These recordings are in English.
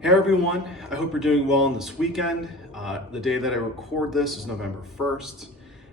Hey everyone, I hope you're doing well on this weekend. The day that I record this is November 1st,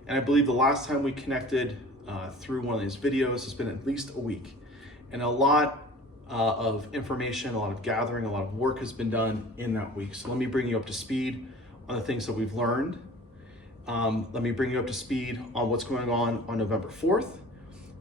and I believe the last time we connected through one of these videos has been at least a week. And a lot of information, a lot of gathering, a lot of work has been done in that week. So let me bring you up to speed on the things that we've learned. Let me bring you up to speed on what's going on November 4th.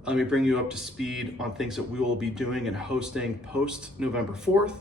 Let me bring you up to speed on things that we will be doing and hosting post November 4th.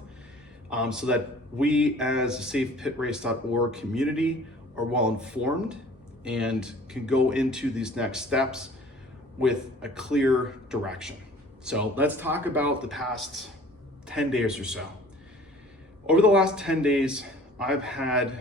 So that we as a SavePittRace.org community are well informed and can go into these next steps with a clear direction. So let's talk about the past 10 days or so. Over the last 10 days, I've had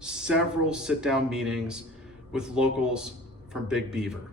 several sit-down meetings with locals from Big Beaver.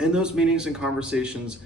In those meetings and conversations,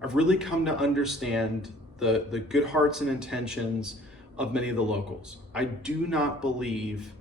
I've really come to understand the good hearts and intentions of many of the locals. I do not believe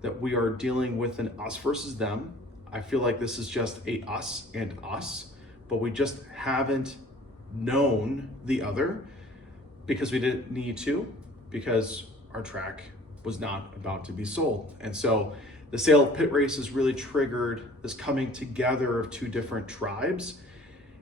that we are dealing with an us versus them. I feel like this is just a us and us, but we just haven't known the other because we didn't need to, because our track was not about to be sold. And so the sale of Pit Race has really triggered this coming together of two different tribes.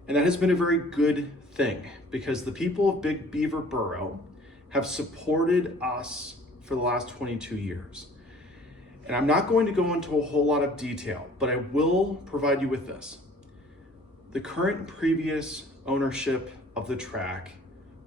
And that has been a very good thing because the people of Big Beaver Borough have supported us for the last 22 years. And I'm not going to go into a whole lot of detail, but I will provide you with this. The current and previous ownership of the track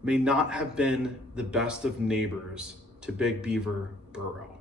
may not have been the best of neighbors to Big Beaver Borough.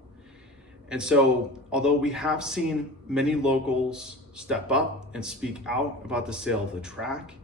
And so, although we have seen many locals step up and speak out about the sale of the track,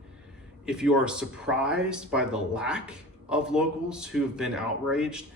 if you are surprised by the lack of locals who have been outraged,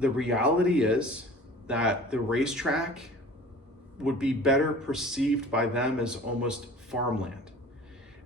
the reality is that the racetrack would be better perceived by them as almost farmland.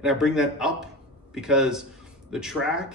And I bring that up because the track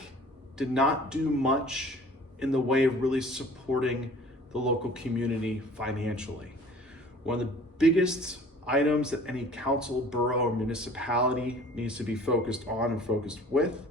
did not do much in the way of really supporting the local community financially. One of the biggest items that any council, borough, or municipality needs to be focused on and focused with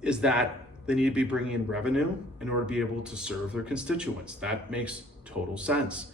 is that they need to be bringing in revenue in order to be able to serve their constituents. That makes total sense.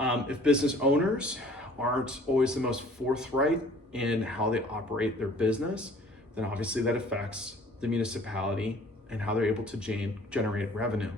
If business owners aren't always the most forthright in how they operate their business, then obviously that affects the municipality and how they're able to generate revenue.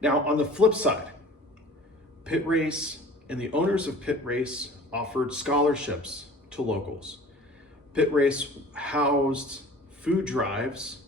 Now, on the flip side, Pit Race and the owners of Pit Race offered scholarships to locals. Pit Race housed food drives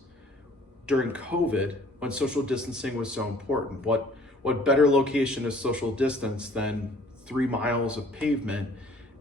during COVID when social distancing was so important. What better location is social distance than 3 miles of pavement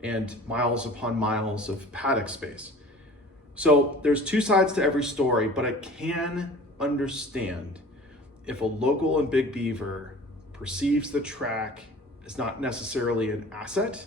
and miles upon miles of paddock space? So there's two sides to every story, but I can understand if a local in Big Beaver perceives the track as not necessarily an asset.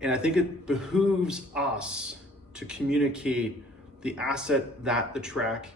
And I think it behooves us to communicate the asset that the track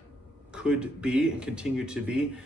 could be and continue to be.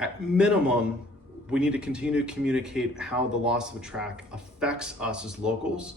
At minimum, we need to continue to communicate how the loss of a track affects us as locals,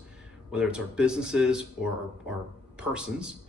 whether it's our businesses or our persons.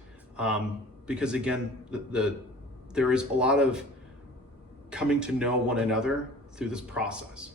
Because again, there is a lot of coming to know one another through this process.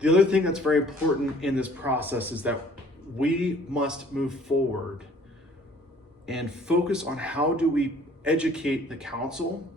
The other thing that's very important in this process is that we must move forward and focus on how do we educate the council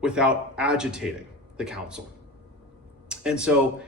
without agitating the council. And so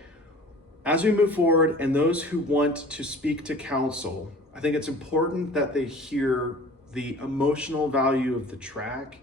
as we move forward and those who want to speak to council, I think it's important that they hear the emotional value of the track,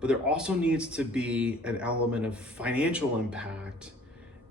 but there also needs to be an element of financial impact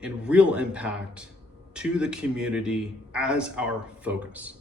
and real impact to the community as our focus.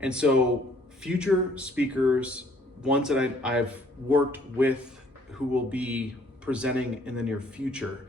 And so future speakers, ones that I've worked with who will be presenting in the near future,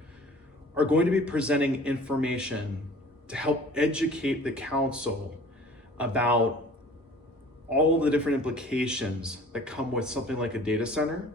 are going to be presenting information to help educate the council about all the different implications that come with something like a data center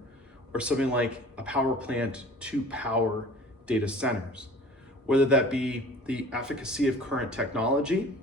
or something like a power plant to power data centers, whether that be the efficacy of current technology,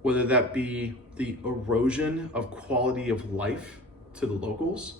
whether that be the erosion of quality of life to the locals,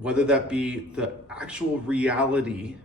whether that be the actual reality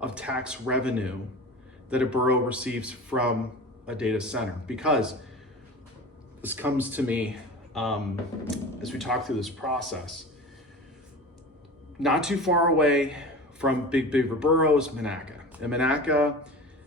of tax revenue that a borough receives from a data center. Because this comes to me as we talk through this process. Not too far away from Big Beaver Borough is Monaca. And Monaca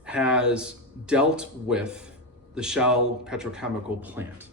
has dealt with the Shell petrochemical plant.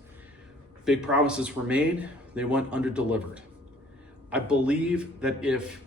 Big promises were made, they went under-delivered. I believe that if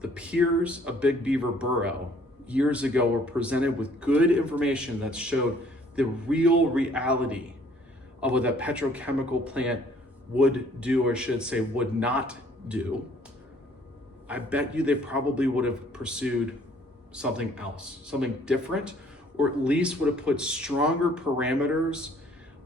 the peers of Big Beaver Borough years ago were presented with good information that showed the real reality of what that petrochemical plant would do, or should say would not do, I bet you they probably would have pursued something else, something different, or at least would have put stronger parameters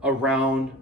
around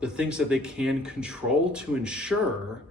the things that they can control to ensure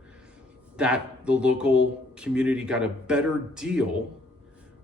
that the local community got a better deal,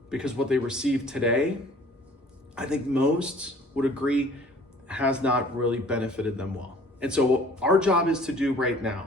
because what they receive today, I think most would agree, has not really benefited them well. And so what our job is to do right now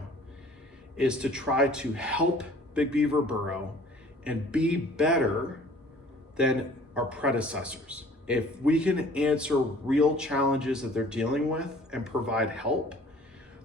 is to try to help Big Beaver Borough and be better than our predecessors. If we can answer real challenges that they're dealing with and provide help,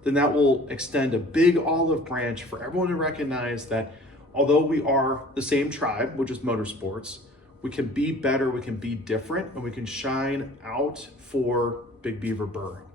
then that will extend a big olive branch for everyone to recognize that although we are the same tribe, which is Motorsports, we can be better, we can be different, and we can shine out for Big Beaver Borough.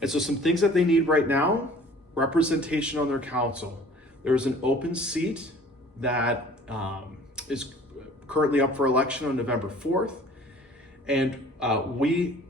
And so some things that they need right now: representation on their council. There's an open seat that is currently up for election on November 4th. And we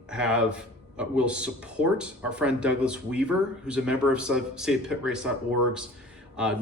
will support our friend Douglas Weaver, who's a member of SavePittRace.org's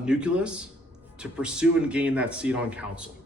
nucleus, to pursue and gain that seat on council.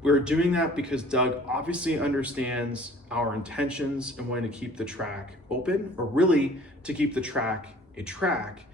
We're doing that because Doug obviously understands our intentions and wanting to keep the track open, or really to keep the track a track.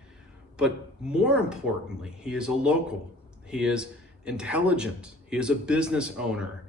But more importantly, he is a local, he is intelligent, he is a business owner,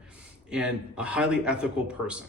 and a highly ethical person.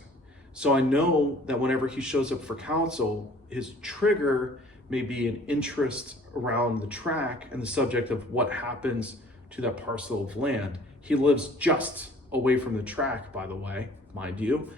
So I know that whenever he shows up for council, his trigger may be an interest around the track and the subject of what happens to that parcel of land. He lives just away from the track, by the way, mind you.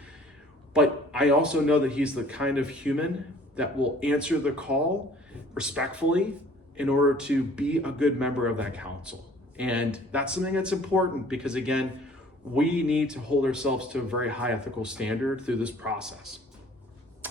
But I also know that he's the kind of human that will answer the call respectfully in order to be a good member of that council. And that's something that's important because, again, we need to hold ourselves to a very high ethical standard through this process.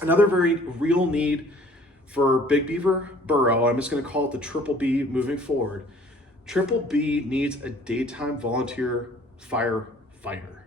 Another very real need for Big Beaver Borough, I'm just going to call it the Triple B moving forward. Triple B needs a daytime volunteer firefighter.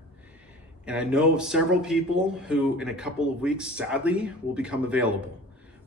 And I know of several people who in a couple of weeks, sadly, will become available.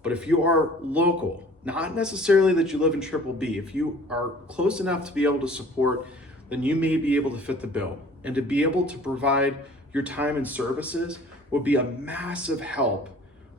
But if you are local, not necessarily that you live in Triple B, if you are close enough to be able to support, then you may be able to fit the bill. And to be able to provide your time and services would be a massive help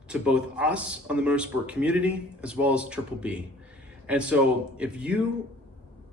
to both us on the motorsport community as well as Triple B. And so if you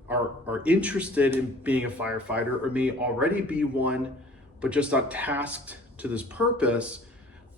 are interested in being a firefighter, or may already be one, but just not tasked to this purpose,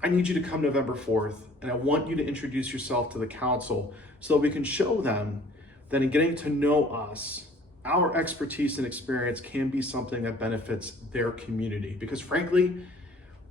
I need you to come November 4th, and I want you to introduce yourself to the council so that we can show them that in getting to know us, our expertise and experience can be something that benefits their community. Because frankly,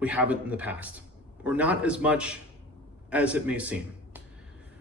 we haven't in the past, or not as much as it may seem.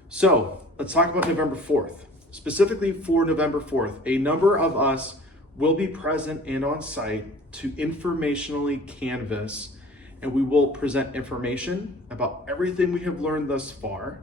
So let's talk about November 4th. Specifically for November 4th, a number of us will be present and on site to informationally canvass, and we will present information about everything we have learned thus far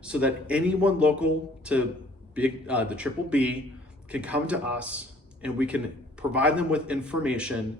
so that anyone local to the Triple B can come to us and we can provide them with information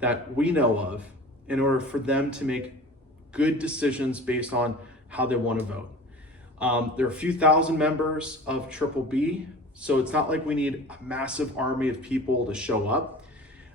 that we know of in order for them to make good decisions based on how they want to vote. There are a few thousand members of Triple B, so it's not like we need a massive army of people to show up.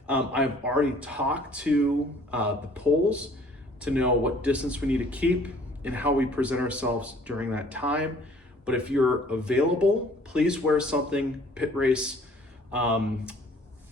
I've already talked to the polls to know what distance we need to keep and how we present ourselves during that time. But if you're available, please wear something pit race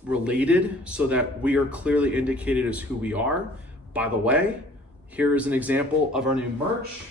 related so that we are clearly indicated as who we are. By the way, here is an example of our new merch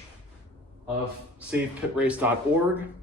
of SavePittRace.org.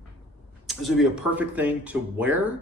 This would be a perfect thing to wear.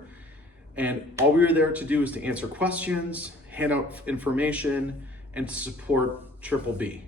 And all we are there to do is to answer questions, hand out information, and to support Triple B.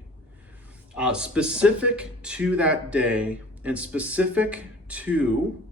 Specific to that day and specific to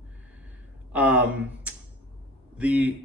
the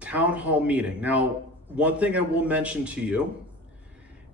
town hall meeting. Now, one thing I will mention to you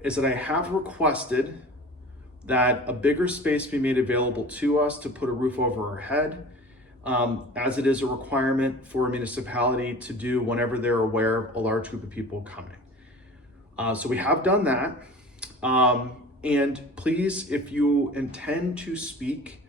is that I have requested that a bigger space be made available to us to put a roof over our head, as it is a requirement for a municipality to do whenever they're aware of a large group of people coming. So we have done that. And please, if you intend to speak,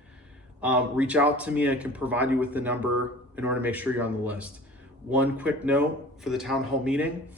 reach out to me. I can provide you with the number in order to make sure you're on the list. One quick note for the town hall meeting: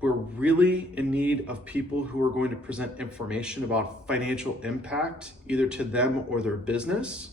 we're really in need of people who are going to present information about financial impact, either to them or their business,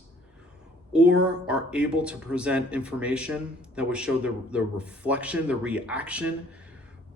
or are able to present information that would show the reflection, the reaction,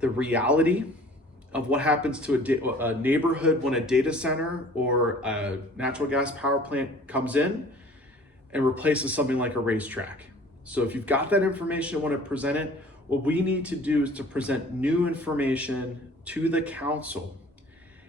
the reality of what happens to a neighborhood when a data center or a natural gas power plant comes in and replaces something like a racetrack. So if you've got that information and want to present it, what we need to do is to present new information to the council.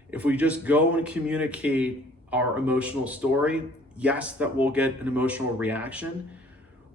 If we just go and communicate our emotional story, yes, that will get an emotional reaction,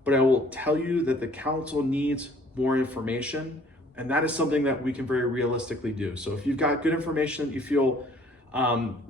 but I will tell you that the council needs more information, and that is something that we can very realistically do. So if you've got good information that you feel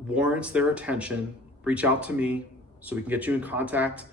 warrants their attention, reach out to me so we can get you in contact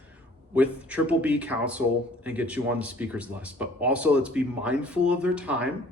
with Triple B Council and get you on the speakers list. But also, let's be mindful of their time,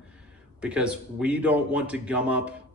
because we don't want to gum up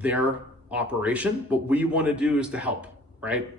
their operation. What we want to do is to help, right?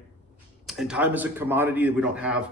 And time is a commodity that we don't have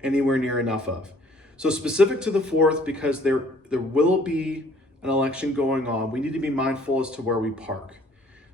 anywhere near enough of. So specific to the 4th, because there will be an election going on, we need to be mindful as to where we park.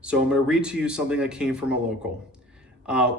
So I'm going to read to you something that came from a local.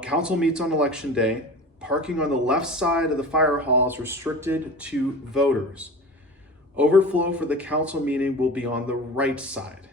Council meets on election day. Parking on the left side of the fire hall is restricted to voters. Overflow for the council meeting will be on the right side.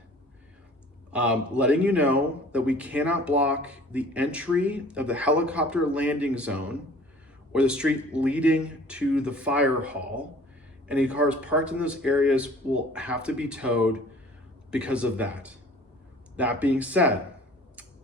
Letting you know that we cannot block the entry of the helicopter landing zone or the street leading to the fire hall. Any cars parked in those areas will have to be towed because of that. That being said,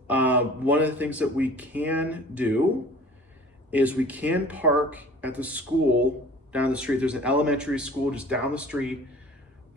one of the things that we can do is we can park at the school down the street. There's an elementary school just down the street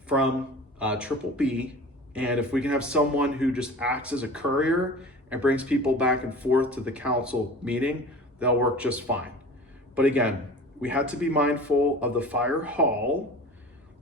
from Triple B. And if we can have someone who just acts as a courier and brings people back and forth to the council meeting, they'll work just fine. But again, we have to be mindful of the fire hall,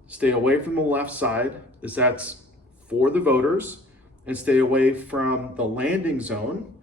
stay away from the left side, as that's for the voters, and stay away from the landing zone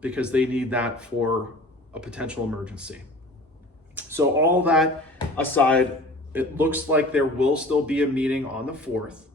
because they need that for a potential emergency. So all that aside, it looks like there will still be a meeting on the 4th.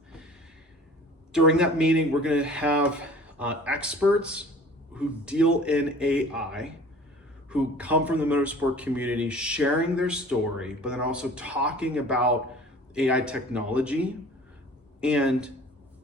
During that meeting, we're going to have experts who deal in AI, who come from the motorsport community, sharing their story, but then also talking about AI technology and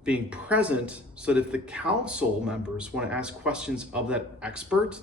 being present so that if the council members want to ask questions of that expert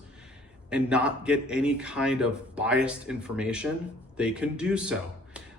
and not get any kind of biased information, they can do so.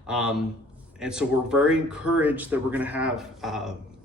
And so we're very encouraged that we're going to have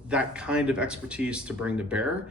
that kind of expertise to bring to bear.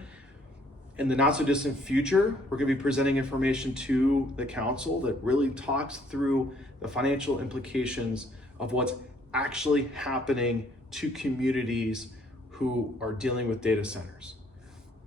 In the not so distant future, we're going to be presenting information to the council that really talks through the financial implications of what's actually happening to communities who are dealing with data centers.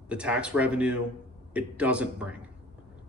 The tax revenue it doesn't bring,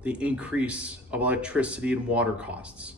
the increase of electricity and water costs,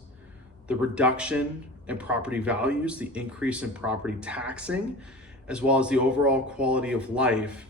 the reduction in property values, the increase in property taxing, as well as the overall quality of life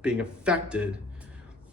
being affected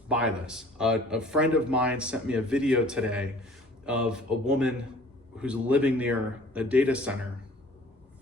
by this. A friend of mine sent me a video today of a woman who's living near a data center.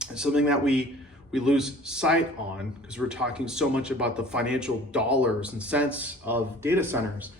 And something that we lose sight on because we're talking so much about the financial dollars and cents of data centers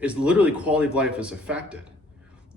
is literally quality of life is affected.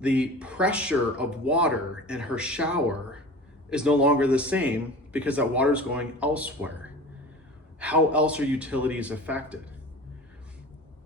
The pressure of water in her shower is no longer the same because that water is going elsewhere. How else are utilities affected?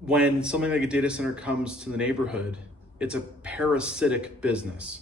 When something like a data center comes to the neighborhood, it's a parasitic business,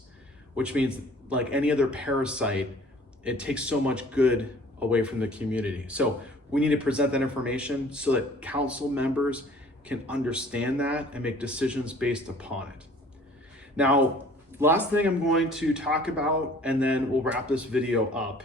which means like any other parasite, it takes so much good away from the community. So we need to present that information so that council members can understand that and make decisions based upon it. Now, last thing I'm going to talk about, and then we'll wrap this video up.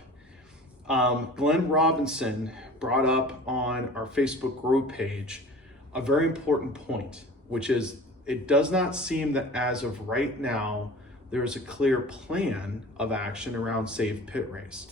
Glenn Robinson brought up on our Facebook group page a very important point, which is it does not seem that as of right now, there is a clear plan of action around SavePittRace.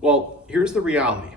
Well, here's the reality.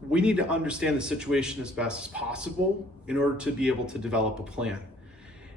We need to understand the situation as best as possible in order to be able to develop a plan.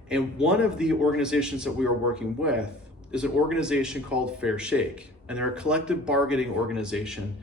And one of the organizations that we are working with is an organization called Fair Shake, and they're a collective bargaining organization,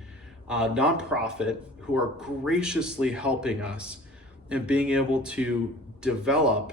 nonprofit, who are graciously helping us in being able to develop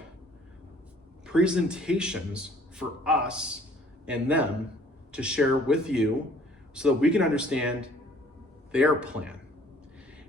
presentations for us and them to share with you so that we can understand their plan.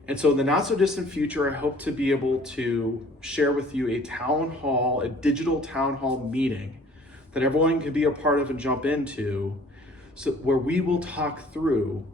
And so in the not so distant future, I hope to be able to share with you a town hall, a digital town hall meeting that everyone can be a part of and jump into, so where we will talk through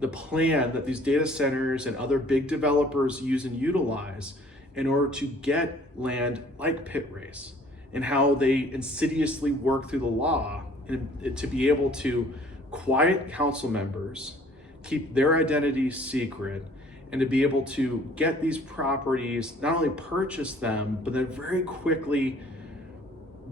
the plan that these data centers and other big developers use and utilize in order to get land like PittRace, and how they insidiously work through the law and to be able to quiet council members, keep their identities secret, and to be able to get these properties, not only purchase them, but then very quickly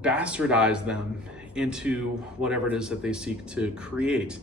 bastardize them into whatever it is that they seek to create.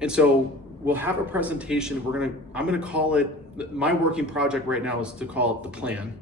And so we'll have a presentation. I'm gonna call it, my working project right now is to call it the plan,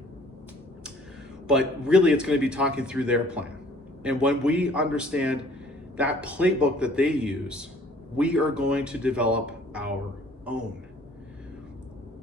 but really it's gonna be talking through their plan. And when we understand that playbook that they use, we are going to develop our own.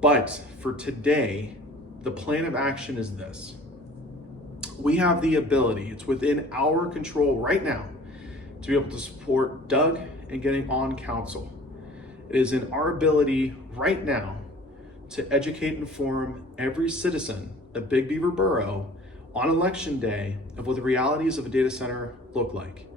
But for today, the plan of action is this. We have the ability, it's within our control right now, to be able to support Doug in getting on council. It is in our ability right now to educate and inform every citizen of Big Beaver Borough on election day of what the realities of a data center look like.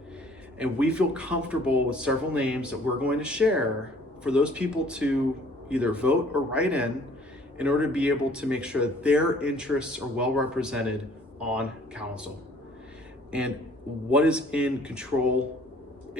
And we feel comfortable with several names that we're going to share for those people to either vote or write in order to be able to make sure that their interests are well represented on council. And what is in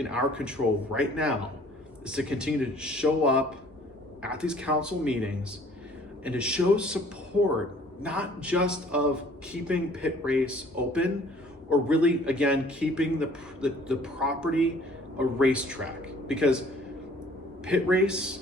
our control right now, is to continue to show up at these council meetings and to show support, not just of keeping PittRace open, or really, again, keeping the property a racetrack, because PittRace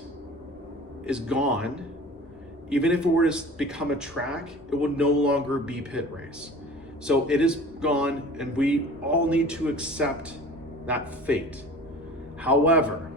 is gone. Even if it were to become a track, it will no longer be PittRace. So it is gone, and we all need to accept that fate. However,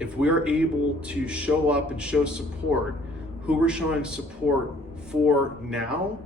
if we're able to show up and show support, who we're showing support for now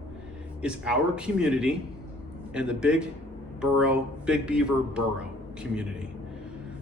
is our community and the Big Beaver Borough community.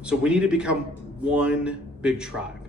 So we need to become one big tribe.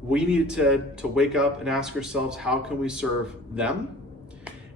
We need to wake up and ask ourselves, how can we serve them?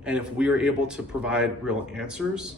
And if we are able to provide real answers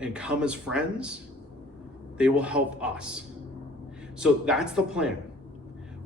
and come as friends, they will help us. So that's the plan.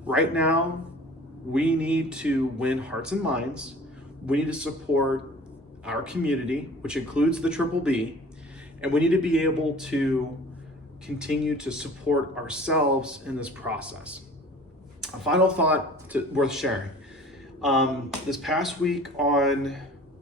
Right now, we need to win hearts and minds. We need to support our community, which includes the Triple B, and we need to be able to continue to support ourselves in this process. A final thought worth sharing. This past week on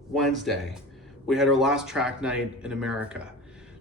Wednesday, we had our last track night in America.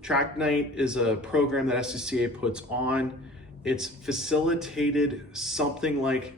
Track night is a program that SCCA puts on. It's facilitated something like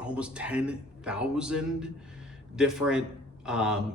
almost 10,000 different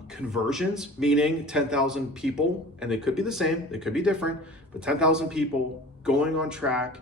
conversions, meaning 10,000 people, and they could be the same, they could be different, but 10,000 people going on track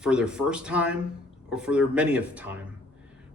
for their first time or for their manyth time.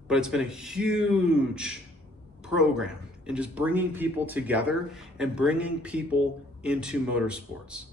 But it's been a huge program in just bringing people together and bringing people into motorsports.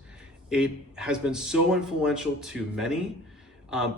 It has been so influential to many.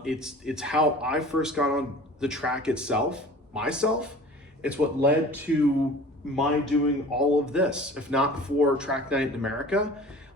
It's how I first got on the track itself, myself. It's what led to my doing all of this. If not for Track Night in America,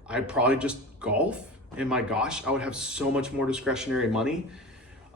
I'd probably just golf, and my gosh, I would have so much more discretionary money.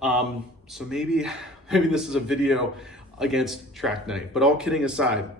So maybe maybe this is a video against track night. But all kidding aside,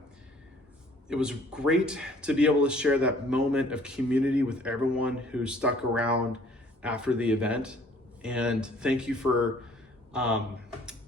it was great to be able to share that moment of community with everyone who stuck around after the event. And thank you for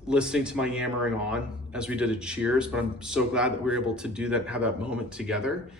listening to my yammering on as we did a cheers, but I'm so glad that we were able to do that and have that moment together.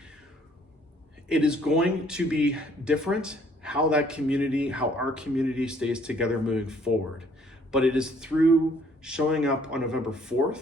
It is going to be different how our community stays together moving forward. But it is through showing up on November 4th.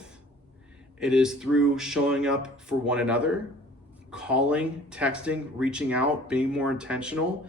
It is through showing up for one another, calling, texting, reaching out, being more intentional.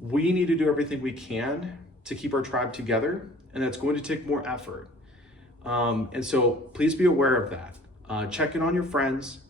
We need to do everything we can to keep our tribe together, and that's going to take more effort. And so please be aware of that. Check in on your friends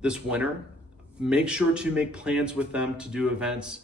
this winter. Make sure to make plans with them to do events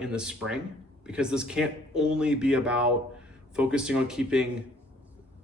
in the spring, because this can't only be about focusing on keeping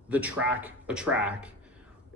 the track a track.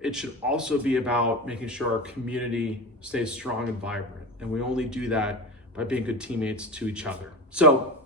It should also be about making sure our community stays strong and vibrant. And we only do that by being good teammates to each other. So,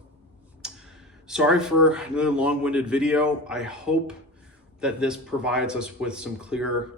sorry for another long-winded video. I hope that this provides us with some clear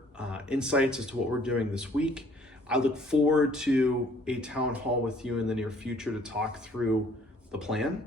insights as to what we're doing this week. I look forward to a town hall with you in the near future to talk through the plan.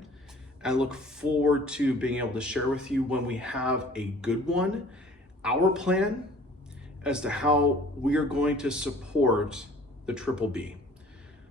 I look forward to being able to share with you, when we have a good one, our plan as to how we are going to support the Triple B.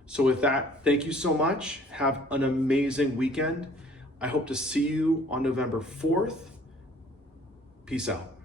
So with that, thank you so much. Have an amazing weekend. I hope to see you on November 4th. Peace out.